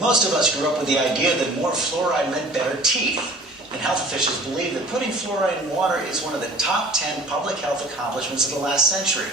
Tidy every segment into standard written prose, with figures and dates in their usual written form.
Most of us grew up with the idea that more fluoride meant better teeth. And health officials believe that putting fluoride in water is one of the top 10 public health accomplishments of the last century.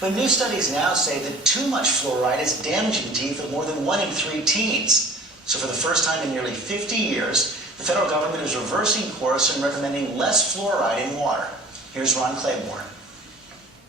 But new studies now say that too much fluoride is damaging teeth of more than 1 in 3 teens. So for the first time in nearly 50 years, the federal government is reversing course and recommending less fluoride in water. Here's Ron Claiborne.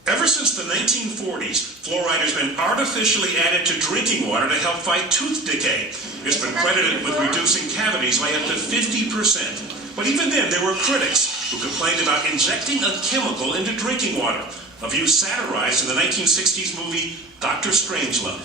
Ever since the 1940s, fluoride has been artificially added to drinking water to help fight tooth decay. It's been credited with reducing cavities by up to 50%. But even then, there were critics who complained about injecting a chemical into drinking water, a view satirized in the 1960s movie Dr. Strangelove.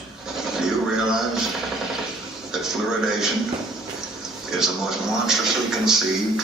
Do you realize that fluoridation is the most monstrously conceived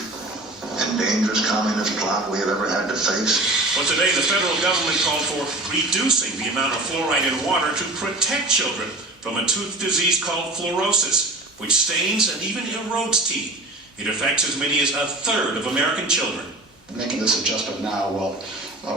and dangerous communist plot we have ever had to face? But today, the federal government called for reducing the amount of fluoride in water to protect children from a tooth disease called fluorosis, which stains and even erodes teeth. It affects as many as a third of American children. Making this adjustment now will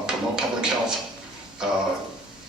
promote public health,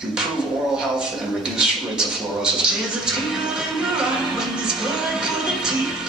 improve oral health, and reduce rates of fluorosis.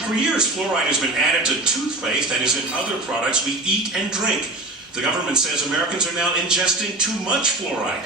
For years, fluoride has been added to toothpaste and is in other products we eat and drink. The government says Americans are now ingesting too much fluoride.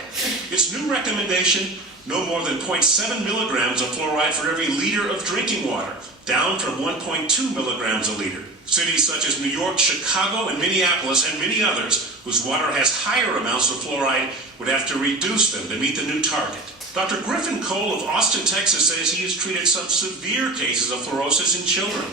Its new recommendation, no more than 0.7 milligrams of fluoride for every liter of drinking water, down from 1.2 milligrams a liter. Cities such as New York, Chicago, and Minneapolis, and many others, whose water has higher amounts of fluoride, would have to reduce them to meet the new target. Dr. Griffin Cole of Austin, Texas, says he has treated some severe cases of fluorosis in children.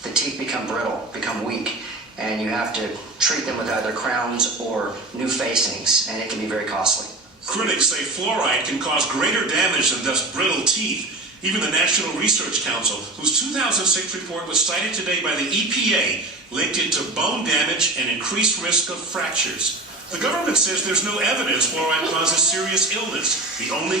The teeth become brittle, become weak, and you have to treat them with either crowns or new facings, and it can be very costly. Critics say fluoride can cause greater damage than just brittle teeth. Even the National Research Council, whose 2006 report was cited today by the EPA, linked it to bone damage and increased risk of fractures. The government says there's no evidence fluoride causes serious illness. The only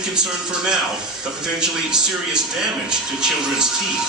concern for now, the potentially serious damage to children's teeth.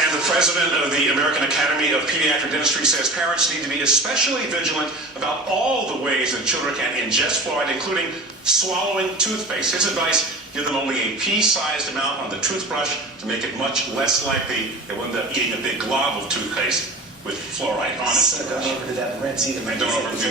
And the president of the American Academy of Pediatric Dentistry says parents need to be especially vigilant about all the ways that children can ingest fluoride, including swallowing toothpaste. His advice, give them only a pea-sized amount on the toothbrush to make it much less likely they will end up eating a big glob of toothpaste with fluoride on it. So don't overdo that rinse either. And don't overdo